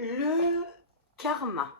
Le karma.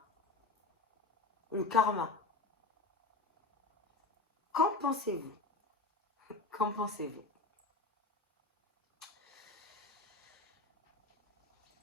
Le karma. Qu'en pensez-vous? Qu'en pensez-vous?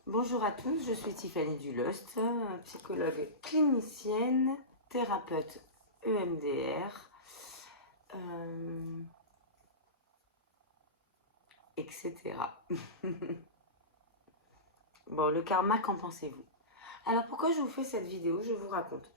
Bonjour à tous, je suis Tiffany Dulost, psychologue clinicienne, thérapeute EMDR, etc. Bon, le karma, qu'en pensez-vous? Alors, pourquoi je vous fais cette vidéo? Je vous raconte.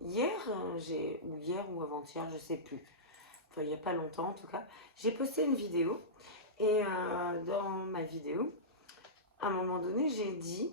Hier, hier ou avant-hier, je sais plus. Enfin, il n'y a pas longtemps en tout cas, j'ai posté une vidéo. Et dans ma vidéo, à un moment donné, j'ai dit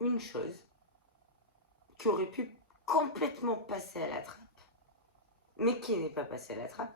une chose qui aurait pu complètement passer à la trappe, mais qui n'est pas passée à la trappe.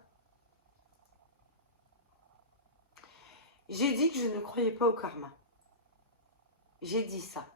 J'ai dit que je ne croyais pas au karma. J'ai dit ça.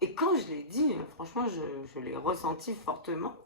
Et quand je l'ai dit, franchement, je l'ai ressenti fortement.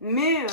Mais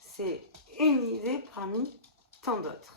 c'est une idée parmi tant d'autres.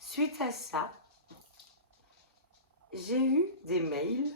Suite à ça, j'ai eu des mails,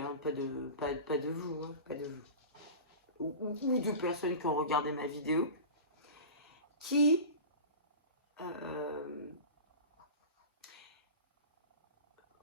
hein, pas de vous, hein, pas de vous, ou de personnes qui ont regardé ma vidéo, qui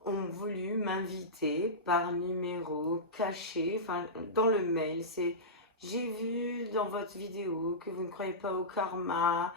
ont voulu m'inviter par numéro caché, enfin dans le mail, c'est j'ai vu dans votre vidéo que vous ne croyez pas au karma,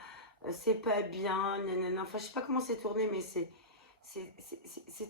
c'est pas bien, nanana. Enfin je sais pas comment c'est tourné, mais c'est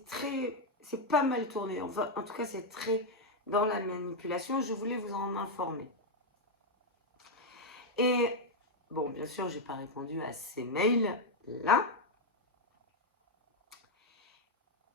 très, c'est pas mal tourné, enfin en tout cas c'est très dans la manipulation, je voulais vous en informer. Et bon, bien sûr j'ai pas répondu à ces mails là.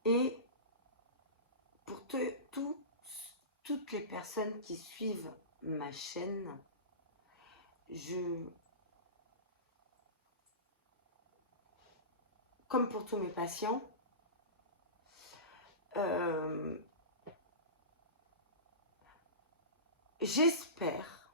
Et pour toutes les personnes qui suivent ma chaîne, comme pour tous mes patients, j'espère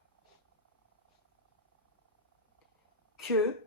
que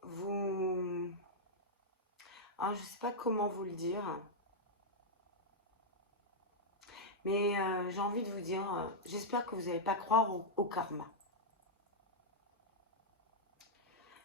vous... Alors, je ne sais pas comment vous le dire, mais j'ai envie de vous dire, j'espère que vous n'allez pas croire au karma.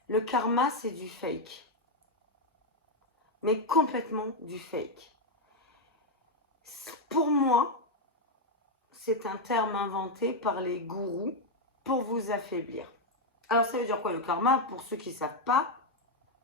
Le karma, c'est du fake. Mais complètement du fake. Pour moi, c'est un terme inventé par les gourous pour vous affaiblir. Alors, ça veut dire quoi le karma? Pour ceux qui ne savent pas,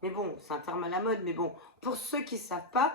mais bon, c'est un terme à la mode, mais bon, pour ceux qui ne savent pas,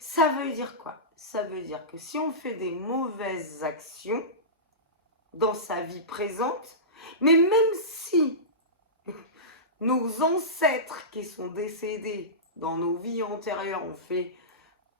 ça veut dire quoi? Ça veut dire que si on fait des mauvaises actions dans sa vie présente, mais même si nos ancêtres qui sont décédés dans nos vies antérieures ont fait,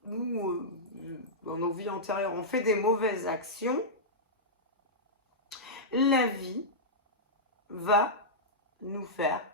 dans nos vies antérieures on fait des mauvaises actions, la vie va nous faire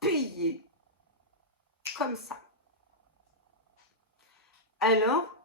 payer comme ça. Alors,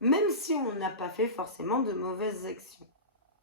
même si on n'a pas fait forcément de mauvaises actions,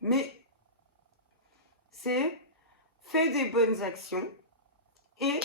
mais c'est fais des bonnes actions et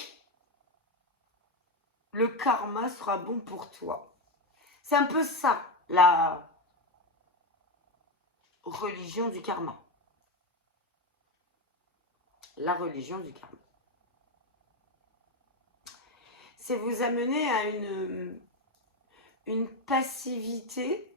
le karma sera bon pour toi. C'est un peu ça, la religion du karma. La religion du karma. C'est vous amener à une passivité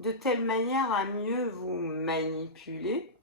de telle manière à mieux vous manipuler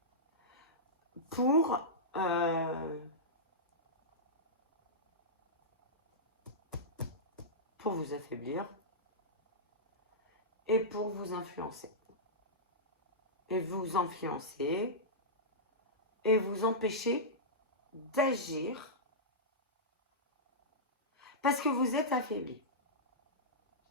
pour vous affaiblir et pour vous influencer. Et vous influencer et vous empêcher d'agir parce que vous êtes affaibli.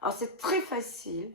Alors c'est très facile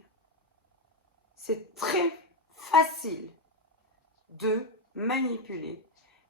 de manipuler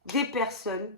des personnes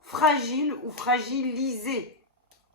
fragiles ou fragilisées.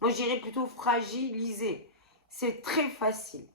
Moi, je dirais plutôt fragilisées. C'est très facile.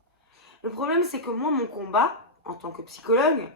Le problème, c'est que moi, mon combat, en tant que psychologue,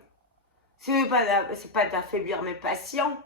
C'est pas d'affaiblir mes patients.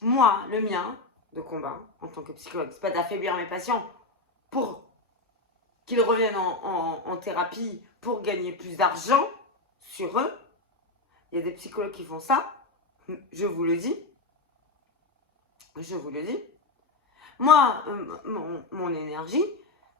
Moi, le mien de combat, en tant que psychologue, c'est pas d'affaiblir mes patients pour qu'ils reviennent en thérapie pour gagner plus d'argent sur eux. Il y a des psychologues qui font ça, je vous le dis. Je vous le dis. Moi, mon énergie,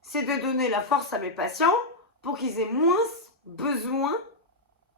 c'est de donner la force à mes patients pour qu'ils aient moins besoin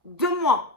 de moi.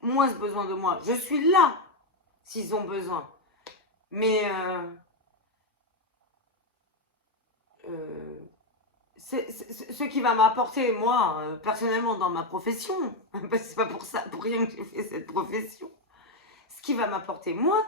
Moins besoin de moi. Je suis là s'ils ont besoin. Mais ce qui va m'apporter, moi, personnellement, dans ma profession, c'est pas pour rien que j'ai fait cette profession, ce qui va m'apporter, moi,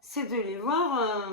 c'est de les voir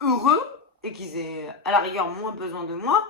heureux et qu'ils aient, à la rigueur, moins besoin de moi,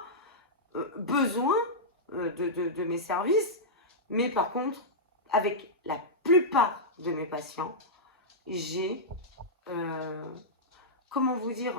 besoin de mes services, mais par contre, avec la plupart de mes patients, j'ai, comment vous dire,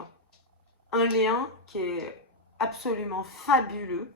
un lien qui est absolument fabuleux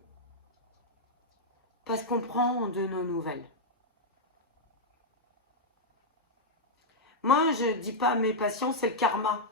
parce qu'on prend de nos nouvelles. Moi, je ne dis pas à mes patients, c'est le karma.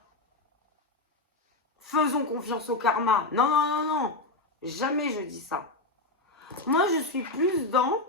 Faisons confiance au karma. Non, non, non, non. Jamais je dis ça. Moi, je suis plus dans,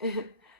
je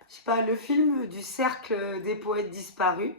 sais pas, le film du cercle des poètes disparus.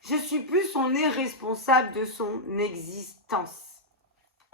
Je suis plus, on est responsable de son existence.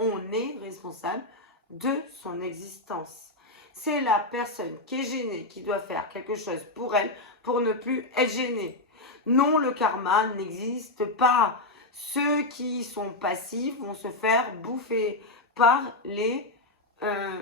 On est responsable de son existence. C'est la personne qui est gênée qui doit faire quelque chose pour elle pour ne plus être gênée. Non, le karma n'existe pas. Ceux qui sont passifs vont se faire bouffer par les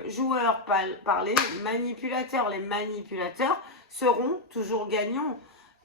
joueurs, par les manipulateurs. Les manipulateurs seront toujours gagnants.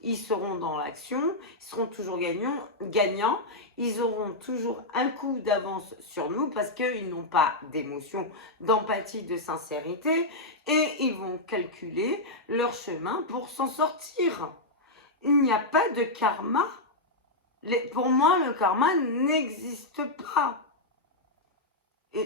Ils seront dans l'action, ils seront toujours gagnants, ils auront toujours un coup d'avance sur nous parce qu'ils n'ont pas d'émotion, d'empathie, de sincérité et ils vont calculer leur chemin pour s'en sortir. Il n'y a pas de karma. Pour moi, le karma n'existe pas.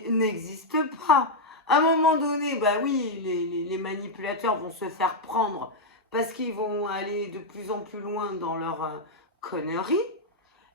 N'existe pas. À un moment donné, bah oui, les manipulateurs vont se faire prendre parce qu'ils vont aller de plus en plus loin dans leur connerie,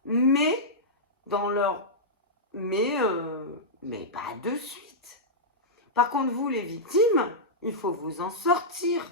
mais mais pas de suite. Par contre, vous, les victimes, il faut vous en sortir.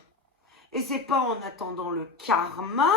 Et c'est pas en attendant le karma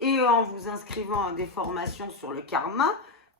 et en vous inscrivant à des formations sur le karma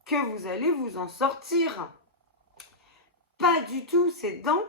que vous allez vous en sortir. Pas du tout, c'est dans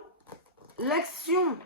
l'action.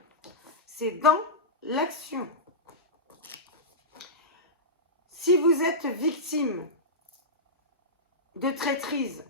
C'est dans l'action. Si vous êtes victime de traîtrise,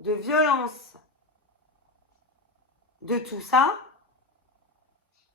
de violence, de tout ça,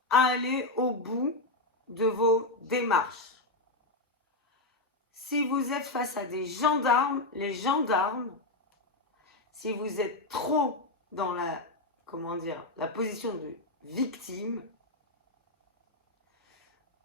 allez au bout de vos démarches. Si vous êtes face à des gendarmes, les gendarmes, si vous êtes trop dans la position de victime,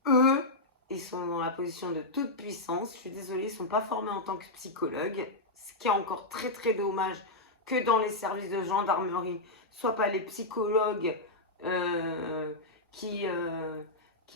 eux, ils sont dans la position de toute puissance. Je suis désolée, ils ne sont pas formés en tant que psychologues. Ce qui est encore très très dommage que dans les services de gendarmerie, soit pas les psychologues qui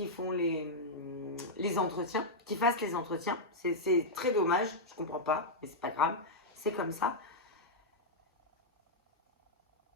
font les entretiens, qui fassent les entretiens. C'est très dommage, je comprends pas, mais c'est pas grave, c'est comme ça.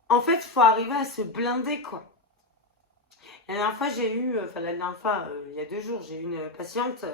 En fait, il faut arriver à se blinder, quoi. La dernière fois, il y a 2 jours, j'ai eu une patiente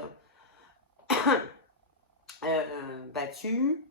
battue.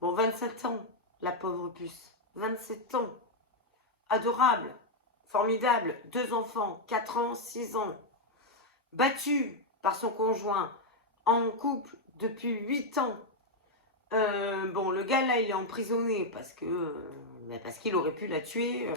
Bon, 27 ans, la pauvre puce. 27 ans. Adorable, formidable. 2 enfants, 4 ans, 6 ans. Battue par son conjoint, en couple depuis 8 ans. Bon, le gars là, il est emprisonné parce qu'il aurait pu la tuer.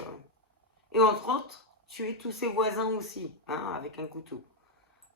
Et entre autres, tuer tous ses voisins aussi, hein, avec un couteau.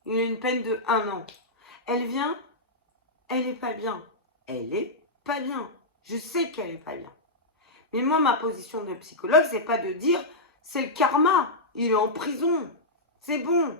Il a une peine de 1 an. Elle vient, elle est pas bien. Elle est pas bien. Je sais qu'elle est pas bien. Mais moi, ma position de psychologue, c'est pas de dire, c'est le karma, il est en prison, c'est bon,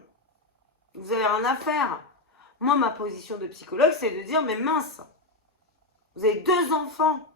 vous avez rien à faire. Moi, ma position de psychologue, c'est de dire, mais mince, vous avez 2 enfants.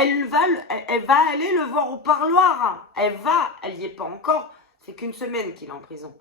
elle va aller le voir au parloir. Elle n'y est pas encore. Ça fait qu'une semaine qu'il est en prison.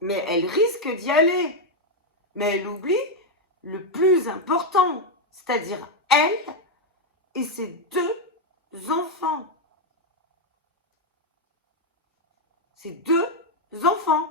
Mais elle risque d'y aller. Mais elle oublie le plus important, c'est-à-dire elle et ses 2 enfants. Ses 2 enfants.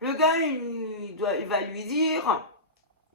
Le gars, il va lui dire,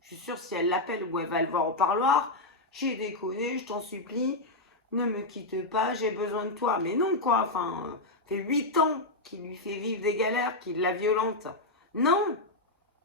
je suis sûre si elle l'appelle ou elle va le voir au parloir, j'ai déconné, je t'en supplie, ne me quitte pas, j'ai besoin de toi. Mais non, quoi, enfin, ça fait 8 ans qu'il lui fait vivre des galères, qu'il la violente. Non,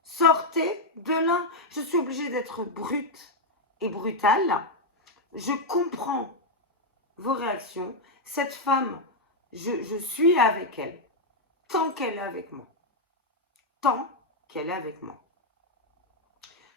sortez de là. Je suis obligée d'être brute et brutale. Je comprends vos réactions. Cette femme, je suis avec elle, tant qu'elle est avec moi. Tant qu'elle est avec moi.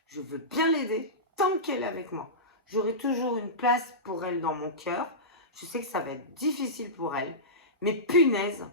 Je veux bien l'aider tant qu'elle est avec moi. J'aurai toujours une place pour elle dans mon cœur. Je sais que ça va être difficile pour elle, mais punaise,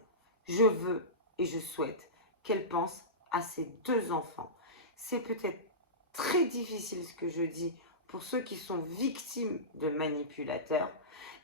je veux et je souhaite qu'elle pense à ses 2 enfants. C'est peut-être très difficile ce que je dis pour ceux qui sont victimes de manipulateurs,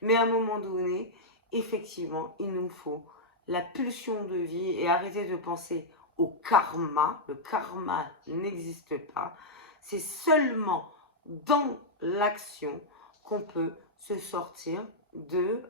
mais à un moment donné, effectivement, il nous faut la pulsion de vie et arrêter de penser au karma. Le karma n'existe pas. C'est seulement dans l'action qu'on peut se sortir de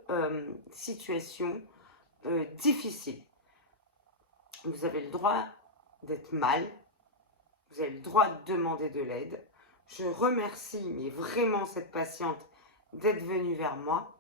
situations difficiles. Vous avez le droit d'être mal, vous avez le droit de demander de l'aide. Je remercie mais vraiment cette patiente d'être venue vers moi.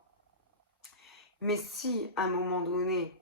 Mais si à un moment donné,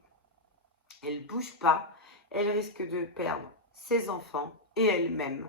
elle ne bouge pas, elle risque de perdre ses enfants et elle-même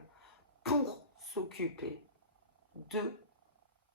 pour s'occuper de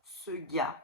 ce gars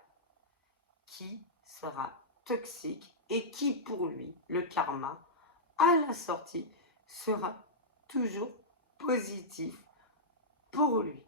qui sera toxique et qui, pour lui, le karma, à la sortie, sera toujours positif pour lui.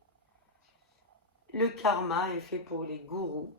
Le karma est fait pour les gourous,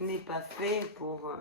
n'est pas fait pour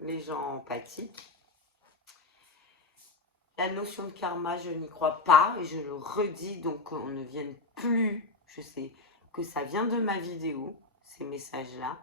les gens empathiques. La notion de karma, je n'y crois pas et je le redis, donc on ne vienne plus, je sais que ça vient de ma vidéo, ces messages-là,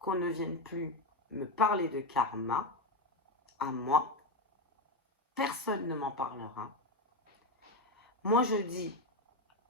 qu'on ne vienne plus me parler de karma à moi. Personne ne m'en parlera. Moi, je dis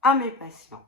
à mes patients,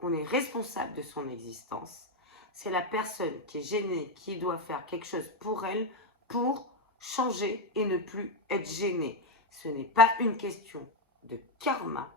on est responsable de son existence. C'est la personne qui est gênée, qui doit faire quelque chose pour elle, pour changer et ne plus être gênée. Ce n'est pas une question de karma,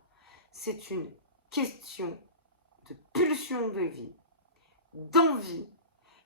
c'est une question de pulsion de vie, d'envie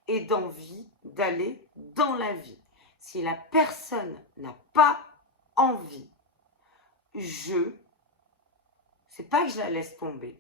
et d'envie d'aller dans la vie. Si la personne n'a pas envie, c'est pas que je la laisse tomber,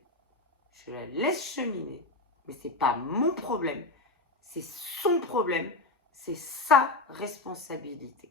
je la laisse cheminer, mais c'est pas mon problème, c'est son problème, c'est sa responsabilité.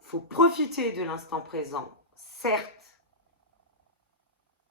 Il faut profiter de l'instant présent, certes,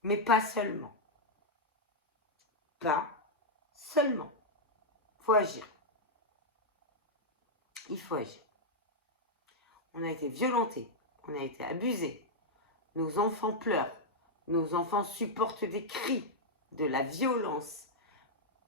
mais pas seulement. Pas seulement. Il faut agir. Il faut agir. On a été violentés, on a été abusés. Nos enfants pleurent, nos enfants supportent des cris, de la violence.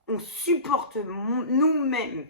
On supporte nous-mêmes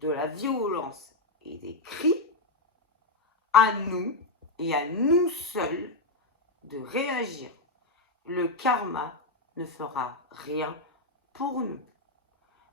de la violence et des cris. À nous et à nous seuls de réagir. Le karma ne fera rien pour nous.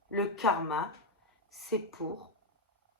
Le karma, c'est pour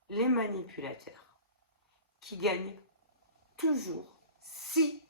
les manipulateurs qui gagnent toujours si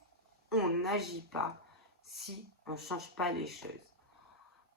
on n'agit pas, si on ne change pas les choses.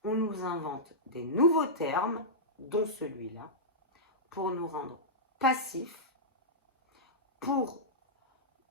On nous invente des nouveaux termes, dont celui-là, pour nous rendre passifs, pour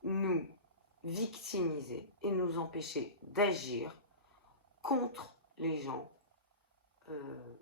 nous victimiser et nous empêcher d'agir contre les gens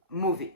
mauvais.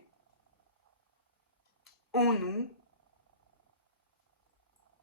On nous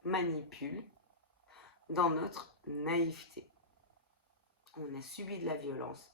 manipule dans notre naïveté. On a subi de la violence,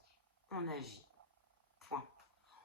on agit. Point.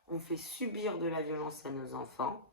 On fait subir de la violence à nos enfants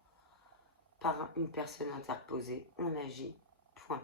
par une personne interposée, on agit. Point.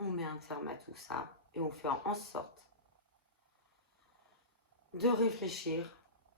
On met un terme à tout ça et on fait en sorte de réfléchir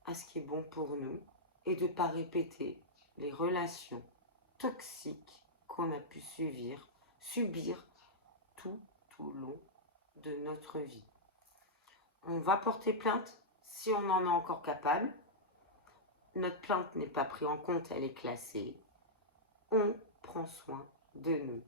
à ce qui est bon pour nous et de ne pas répéter les relations toxiques qu'on a pu subir tout au long de notre vie. On va porter plainte si on en est encore capable. Notre plainte n'est pas prise en compte, elle est classée. On prend soin de nous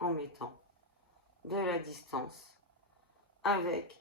en mettant de la distance avec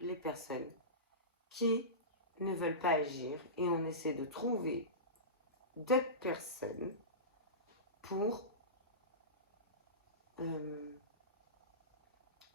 les personnes qui ne veulent pas agir et on essaie de trouver d'autres personnes pour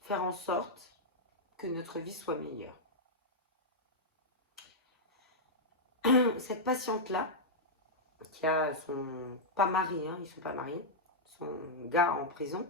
faire en sorte que notre vie soit meilleure. Cette patiente-là, qui a son pas mari, hein, ils sont pas mariés, son gars en prison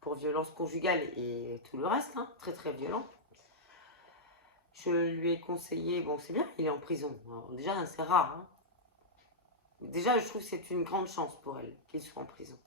pour violence conjugale et tout le reste, hein, très très violent. Je lui ai conseillé, bon c'est bien, il est en prison. Alors, déjà c'est rare. Hein. Déjà je trouve que c'est une grande chance pour elle qu'il soit en prison.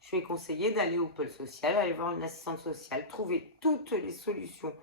Je lui ai conseillé d'aller au pôle social, aller voir une assistante sociale, trouver toutes les solutions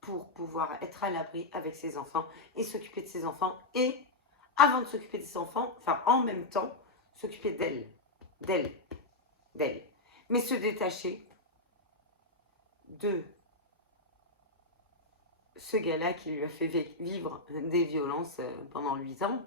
pour pouvoir être à l'abri avec ses enfants et s'occuper de ses enfants. Et avant de s'occuper de ses enfants, enfin en même temps, s'occuper d'elle. Mais se détacher de ce gars-là qui lui a fait vivre des violences pendant 8 ans.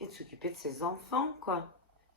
Et de s'occuper de ses enfants, quoi.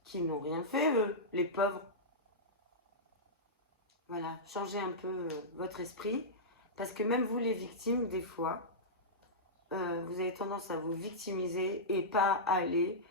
Qui n'ont rien fait, les pauvres. Voilà, changez un peu votre esprit. Parce que même vous, les victimes, des fois, vous avez tendance à vous victimiser et pas aller,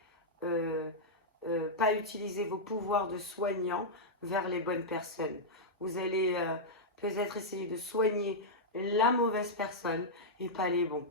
pas utiliser vos pouvoirs de soignant vers les bonnes personnes. Vous allez peut-être essayer de soigner la mauvaise personne et pas les bons.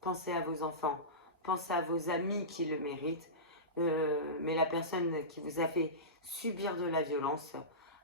Pensez à vos enfants, pensez à vos amis qui le méritent, mais la personne qui vous a fait subir de la violence,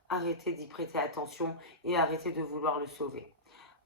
arrêtez d'y prêter attention et arrêtez de vouloir le sauver.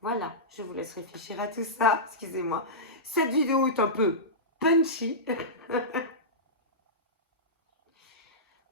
Voilà, je vous laisse réfléchir à tout ça, excusez-moi. Cette vidéo est un peu punchy.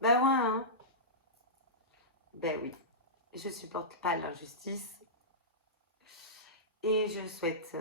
Ben ouais, hein. Ben oui, je supporte pas l'injustice. Et je souhaite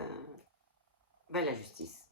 la justice.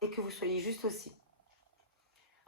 Et que vous soyez juste aussi.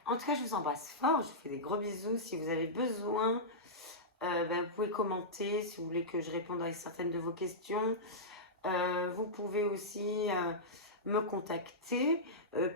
En tout cas, je vous embrasse fort. Je vous fais des gros bisous. Si vous avez besoin, vous pouvez commenter si vous voulez que je réponde à certaines de vos questions. Vous pouvez aussi me contacter.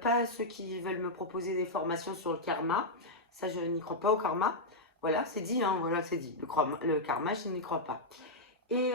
Pas ceux qui veulent me proposer des formations sur le karma. Ça, je n'y crois pas au karma. Voilà, c'est dit. Hein, voilà, c'est dit. Le karma, je n'y crois pas. Et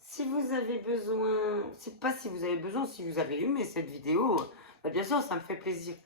si vous avez besoin, c'est pas si vous avez besoin, si vous avez aimé cette vidéo, bien sûr, ça me fait plaisir.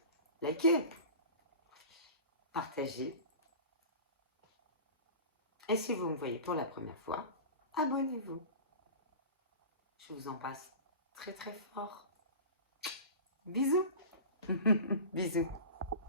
Likez, partagez. Et si vous me voyez pour la première fois, abonnez-vous. Je vous embrasse très très fort. Bisous. Bisous.